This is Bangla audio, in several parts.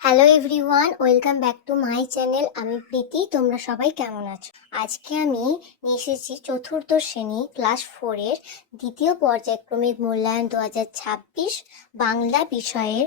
Hello everyone, welcome back to my channel. আমি প্রীতি। তোমরা সবাই কেমন আছো? আজকে আমি নিয়ে এসেছি চতুর্থ শ্রেণী ক্লাস 4-এর দ্বিতীয় পর্যায়ক্রমিক মূল্যায়ন 2026 বাংলা বিষয়ের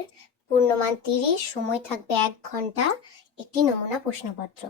পূর্ণমান 30, সময় থাকবে 1 ঘন্টা, একটি নমুনা প্রশ্নপত্র।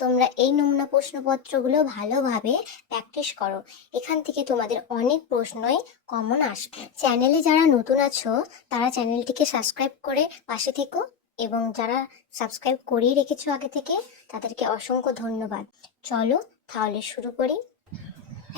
তোমরা এই নমুনা প্রশ্নপত্রগুলো ভালোভাবে প্র্যাকটিস করো। এখান থেকে তোমাদের অনেক প্রশ্নই কমন আসবে। চ্যানেলে যারা নতুন আছো তারা চ্যানেলটিকে সাবস্ক্রাইব করে পাশে থেকো, এবং যারা সাবস্ক্রাইব করিয়ে রেখেছো আগে থেকে তাদেরকে অসংখ্য ধন্যবাদ। চলো তাহলে শুরু করি।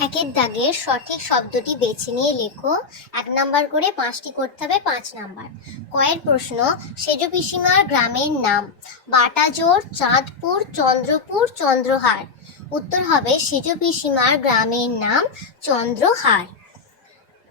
একের দাগের সঠিক শব্দটি বেছে নিয়ে লেখো। 1 নাম্বার করে 5টি করতে হবে, 5 নাম্বার। কয়ের প্রশ্ন, সেজ পিসিমার গ্রামের নাম বাটাজোর, চাঁদপুর, চন্দ্রপুর, চন্দ্রহার। উত্তর হবে সেজ পিসিমার গ্রামের নাম চন্দ্রহার।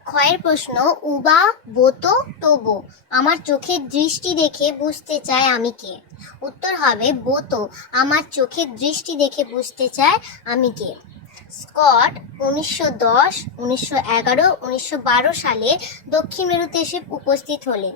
ক্ষয়ের প্রশ্ন, উবা বোতো টোবো, আমার চোখের দৃষ্টি দেখে বুঝতে চায় আমি কে। উত্তর হবে বোতো, আমার চোখের দৃষ্টি দেখে বুঝতে চায় আমি কে। স্কট 1910, 1911, 1912 সালে দক্ষিণ মেরুতে এসে উপস্থিত হলেন।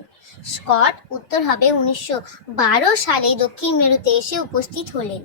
স্কট উত্তর হবে 1912 সালে দক্ষিণ মেরুতে এসে উপস্থিত হলেন।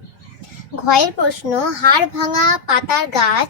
ঘয়ের প্রশ্ন, হাড় ভাঙা পাতার গাছ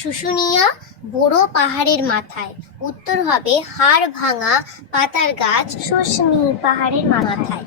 শুশুনিয়া বড় পাহাড়ের মাথায়। উত্তর হবে হাড় ভাঙা পাতার গাছ শুশুনি পাহাড়ের মাথায়।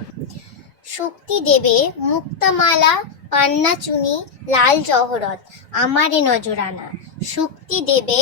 শক্তি দেবে মুক্তামালা পান্না চুনি লাল জহরত আমারে নজরানা। শক্তি দেবে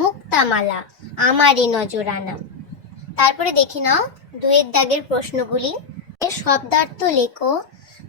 মুক্তামালা আমারে নজরানা। তারপরে দেখি নাও 2-এর দাগের প্রশ্নগুলি। শব্দার্থ লেখো।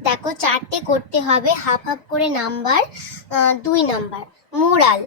দেখো 4টে করতে হবে, হাফ হাফ করে নাম্বার। 2 number, moral.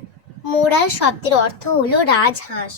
মোরাল শব্দের অর্থ হলো রাজহাঁস।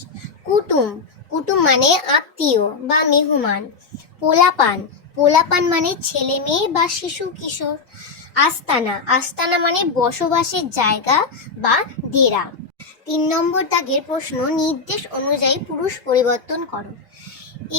কুটুম, কুটুম মানে আত্মীয় বা মেহমান। পোলাপান, পোলাপান মানে ছেলে মেয়ে বা শিশু কিশোর। আস্তানা, আস্তানা মানে বসবাসের জায়গা বা ডেরা। 3 নম্বর দাগের প্রশ্ন, নির্দেশ অনুযায়ী পুরুষ পরিবর্তন করো।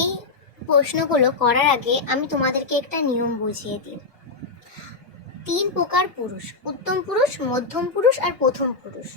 এই প্রশ্নগুলো করার আগে আমি তোমাদেরকে একটা নিয়ম বুঝিয়ে দিই। 3 প্রকার পুরুষ: উত্তম পুরুষ, মধ্যম পুরুষ আর প্রথম পুরুষ।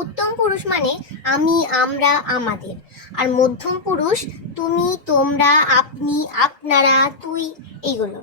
উত্তম পুরুষ মানে আমি, আমরা, আমাদের। আর মধ্যম পুরুষ তুমি, তোমরা, আপনি, আপনারা, তুই, এইগুলো।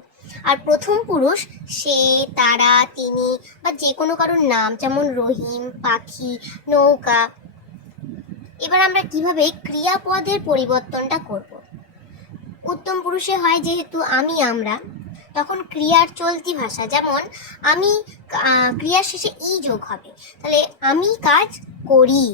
আর প্রথম পুরুষ সে, তারা, তিনি বা যে কোনো কারোর নাম, যেমন রহিম, পাখি, নৌকা। এবার আমরা কিভাবে ক্রিয়াপদের পরিবর্তনটা করব। উত্তম পুরুষে হয় যেহেতু আমি, আমরা, তখন ক্রিয়ার চলতি ভাষা, যেমন আমি, ক্রিয়ার শেষে ই যোগ হবে, তাহলে আমি কাজ করি,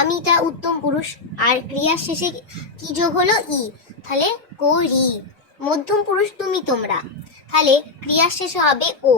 আমিটা উত্তম পুরুষ। আর ক্রিয়ার শেষে কি যোগ হলো? ই, তাহলে করি। মধ্যম পুরুষ তুমি, তোমরা, তাহলে ক্রিয়ার শেষে হবে ও,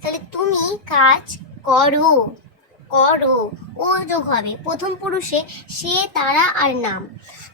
তাহলে তুমি কাজ করো, করো, ও যোগ হবে। প্রথম পুরুষে সে, তারা আর নাম,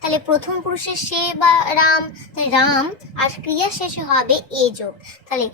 তাহলে প্রথম পুরুষে সে বা রাম, তাহলে রাম, আর ক্রিয়া শেষে হবে এ যোগ, তাহলে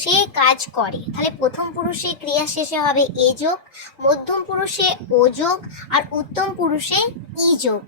সে কাজ করে। তাহলে প্রথম পুরুষে ক্রিয়া শেষে হবে এ যোগ, মধ্যম পুরুষে ও যোগ, আর উত্তম পুরুষে ই যোগ,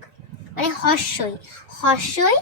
মানে হর্ষই। হর্ষই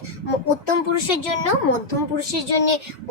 উত্তম পুরুষের জন্য, মধ্যম পুরুষের জন্য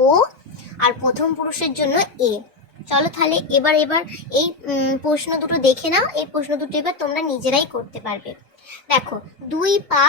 ও, আর প্রথম পুরুষের জন্য এ। চলো তাহলে এবার এই প্রশ্ন দুটো দেখে নাও। এই প্রশ্ন দুটো এবার তোমরা নিজেরাই করতে পারবে। দেখো, 2 পা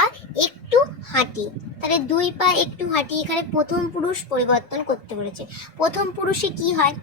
একটু হাঁটি, তাহলে 2 পা একটু হাঁটি, এখানে প্রথম পুরুষ পরিবর্তন করতে বলেছে। প্রথম পুরুষে কি হয়?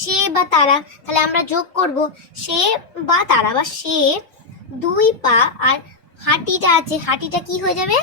সে বা তারা, তাহলে আমরা যোগ করব সে বা তারা, বা সে 2 পা, আর হাঁটিটা আছে, হাঁটিটা কি হয়ে যাবে?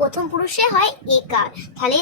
প্রথম পুরুষে হয় একার, তাহলে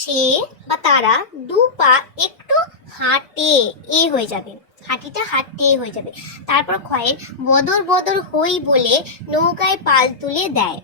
সে বা তারা 2 পা একটু হাঁটে, এ হয়ে যাবে, হাঁটিটা হাঁটতে হয়ে যাবে। তারপর ক্ষয়ের, বদর বদর হই বলে নৌকায় পাল তুলে দেয়।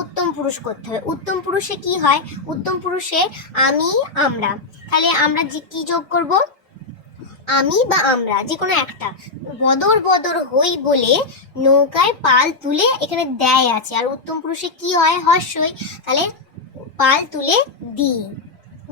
উত্তম পুরুষ করতে হবে। উত্তম পুরুষে কি হয়? উত্তম পুরুষে আমি, আমরা, তাহলে আমরা কি যোগ করব? আমি বা আমরা, যে কোনো একটা। বদর বদর হই বলে নৌকায় পাল তুলে, এখানে দেয় আছে, আর উত্তম পুরুষে কি হয়? হর্ষই, তাহলে পাল তুলে দিই।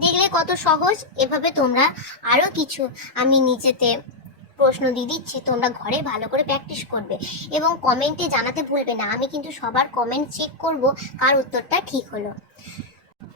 দেখলে কত সহজ। এভাবে তোমরা আরো কিছু আমি নিচেতে প্রশ্ন দিয়ে দিচ্ছি, তোমরা ঘরে ভালো করে প্র্যাকটিস করবে এবং কমেন্টে জানাতে ভুলবে না। আমি কিন্তু সবার কমেন্ট চেক করব কার উত্তরটা ঠিক হলো।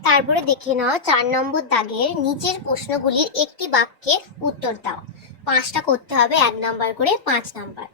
তারপরে দেখে নাও 4 নম্বর দাগের নিচের প্রশ্নগুলির একটি বাক্যে উত্তর দাও। 5টা করতে হবে, 1 নাম্বার করে, 5 নাম্বার।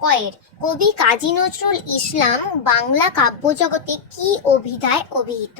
কয়ের, কবি কাজী নজরুল ইসলাম বাংলা কাব্যজগতে কি অভিধায় অভিহিত?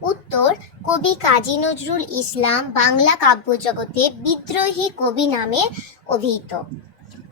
উত্তর, কবি কাজী নজরুল ইসলাম বাংলা কাব্যজগতে বিদ্রোহী কবি নামে অভিহিত।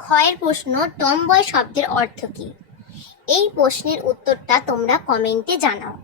ক্ষয়ের প্রশ্ন, টমবয় শব্দের অর্থ কী? এই প্রশ্নের উত্তরটা তোমরা কমেন্টে জানাও।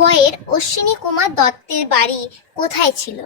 গয়ের অশ্বিনী কুমার দত্তের বাড়ি কোথায় ছিল?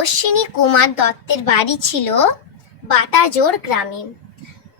অশ্বিনী কুমার দত্তের বাড়ি ছিল বাটাজোর গ্রামে।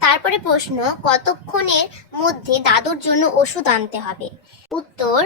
তারপরে প্রশ্ন, কতক্ষণের মধ্যে দাদুর জন্য ওষুধ আনতে হবে? উত্তর,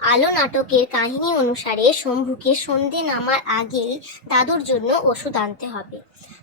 আলো নাটকের কাহিনী অনুসারে শম্ভুকে সন্ধে নামার আগেই দাদুর জন্য ওষুধ আনতে হবে।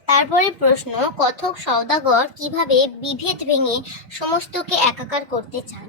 তারপরে প্রশ্ন, কথক সওদাগর কিভাবে বিভেদ ভেঙে সমস্তকে একাকার করতে চান?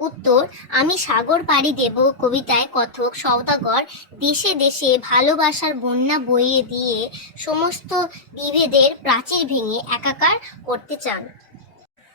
উত্তর, আমি সাগর পাড়ি দেব কবিতায় কথক সওদাগর দেশে দেশে ভালোবাসার বন্যা বইয়ে দিয়ে সমস্ত বিভেদের প্রাচীর ভেঙে একাকার করতে চান।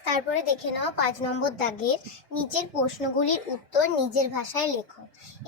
তারপরে দেখে নাও 5 নম্বর দাগের নিচের প্রশ্নগুলির উত্তর নিজের ভাষায় লেখো।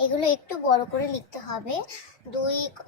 এগুলো একটু বড় করে লিখতে হবে,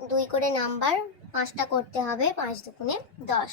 দুই করে নাম্বার, 5টা করতে হবে, 5 দুগুণে 10।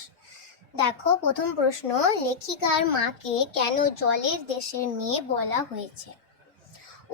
দেখো প্রথম প্রশ্ন, লেখিকার মাকে কেন জলের দেশের মেয়ে বলা হয়েছে?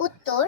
উত্তর,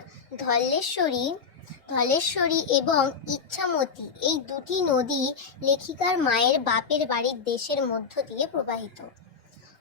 ধলেশ্বরী এবং ইচ্ছামতি এই দুটি নদী লেখিকার মায়ের বাপের বাড়ির দেশের মধ্য দিয়ে প্রবাহিত।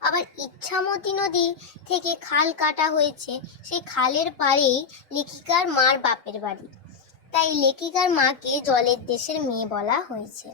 আবার ইচ্ছামতি নদী থেকে খাল কাটা হয়েছে, সেই খালের পাড়েই লেখিকার মার বাপের বাড়ি, তাই লেখিকার মাকে জলের দেশের মেয়ে বলা হয়েছে।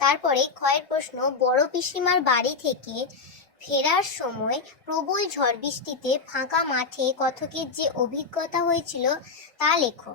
তারপরে ক্ষয়ের প্রশ্ন, বড় পিসিমার বাড়ি থেকে ফেরার সময় প্রবল ঝড় বৃষ্টিতে ফাঁকা মাঠে কথকের যে অভিজ্ঞতা হয়েছিল তা লেখো।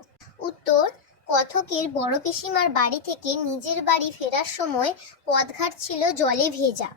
উত্তর, কথকের বড় পিসিমার বাড়ি থেকে নিজের বাড়ি ফেরার সময় পথঘাট ছিল জলে ভেজা,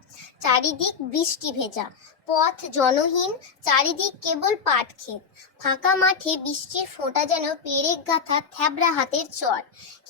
চারিদিক বৃষ্টি ভেজা, পথ জনহীন, চারিদিক কেবল পাট ক্ষেত, ফাঁকা মাঠে বৃষ্টির ফোঁটা যেন পেরেক গাঁথা থ্যাবড়া হাতের চর।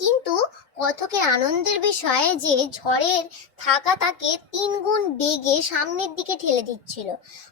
কিন্তু কথকের আনন্দের বিষয় যে ঝড়ের থাকা তাকে 3 গুণ বেগে সামনের দিকে ঠেলে দিচ্ছিল।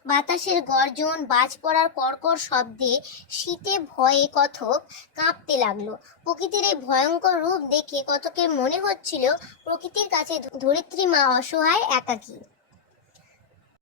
বাতাসের গর্জন, বাজ পড়ার কড়কড় শব্দে শীতে ভয়ে কথক কাঁপতে লাগলো। প্রকৃতির এই ভয়ঙ্কর রূপ দেখে কথকের মনে হচ্ছিল প্রকৃতির কাছে ধরিত্রী মা অসহায়, একাকী।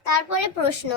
তারপরে প্রশ্ন,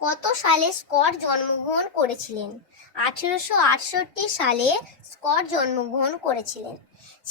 কত সালে স্কট জন্মগ্রহণ করেছিলেন? 1868 সালে স্কট জন্মগ্রহণ করেছিলেন।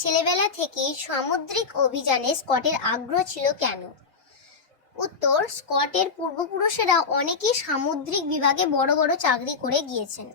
ছেলেবেলা থেকেই সামুদ্রিক অভিযানে স্কটের আগ্রহ ছিল কেন? উত্তর, স্কটের পূর্বপুরুষেরা অনেকেই সামুদ্রিক বিভাগে বড় বড় চাকরি করে গিয়েছেন।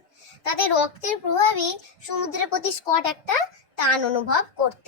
তাদের রক্তের প্রভাবে সমুদ্রের প্রতি স্কট একটা টান অনুভব করত।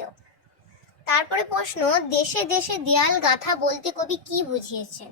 তারপরে প্রশ্ন, দেশে দেশে দেয়াল গাঁথা বলতে কবি কি বুঝিয়েছেন?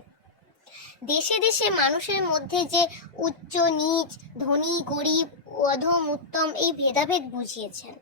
দেশে দেশে মানুষের মধ্যে যে উচ্চ নীচ, ধনী গরিব, অধম উত্তম এই ভেদাভেদ বুঝিয়েছেন।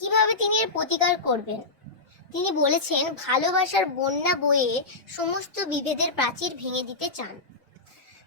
কিভাবে তিনি এর প্রতিকার করবেন? তিনি বলেছেন ভালোবাসার বন্যা বয়ে সমস্ত বিভেদের প্রাচীর ভেঙে দিতে চান।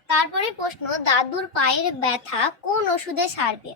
তারপরে প্রশ্ন, দাদুর পায়ের ব্যথা কোন ওষুধে সারবে?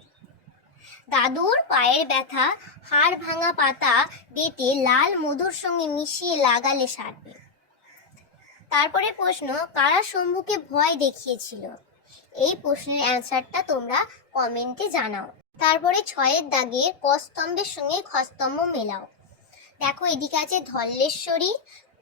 দাদুর পায়ের ব্যথা হাড় ভাঙা পাতা বেটে লাল মধুর সঙ্গে মিশিয়ে লাগালে সারবে। তারপরে প্রশ্ন, কারা শম্ভুকে ভয় দেখিয়েছিল? এই প্রশ্নের অ্যান্সারটা তোমরা কমেন্টে জানাও। তারপরে 6 দাগের ক স্তম্ভের সঙ্গে খ স্তম্ভ মেলাও। দেখো এদিকে আছে ধলেশ্বরী,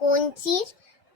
কঞ্চির,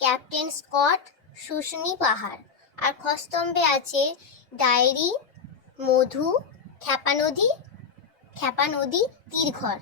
ক্যাপ্টেন স্কট, শুশনি পাহাড়, আর খ স্তম্ভে আছে ডায়েরি, মধু, খ্যাপা নদী, তীরঘর।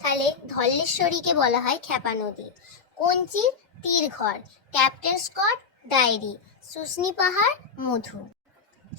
তাহলে ধলেশ্বরীকে বলা হয় খ্যাপা নদী, কঞ্চির তীরঘর, ক্যাপ্টেন স্কট ডায়েরি, শুশনি পাহাড় মধু।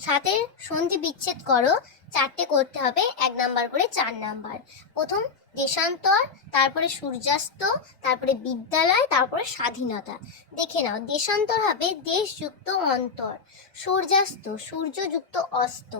সাথে সন্ধি বিচ্ছেদ করো, 4টে করতে হবে, 1 নাম্বার করে 4 নাম্বার। প্রথম দেশান্তর, তারপরে সূর্যাস্ত, তারপরে বিদ্যালয়, তারপরে স্বাধীনতা। দেখে নাও, দেশান্তর হবে দেশ যুক্ত অন্তর, সূর্যাস্ত সূর্য যুক্ত অস্ত,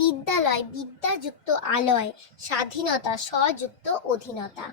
বিদ্যালয় বিদ্যা যুক্ত আলয়, স্বাধীনতা স্বযুক্ত অধীনতা।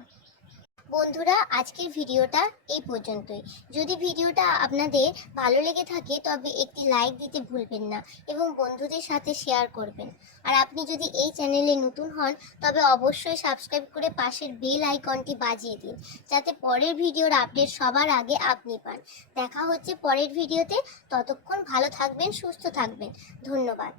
বন্ধুরা, আজকের ভিডিওটা এই পর্যন্তই। যদি ভিডিওটা আপনাদের ভালো লেগে থাকে তবে একটি লাইক দিতে ভুলবেন না এবং বন্ধুদের সাথে শেয়ার করবেন। আর আপনি যদি এই চ্যানেলে নতুন হন তবে অবশ্যই সাবস্ক্রাইব করে পাশের বেল আইকনটি বাজিয়ে দিন, যাতে পরের ভিডিওর আপডেট সবার আগে আপনি পান। দেখা হচ্ছে পরের ভিডিওতে, ততক্ষণ ভালো থাকবেন, সুস্থ থাকবেন। ধন্যবাদ।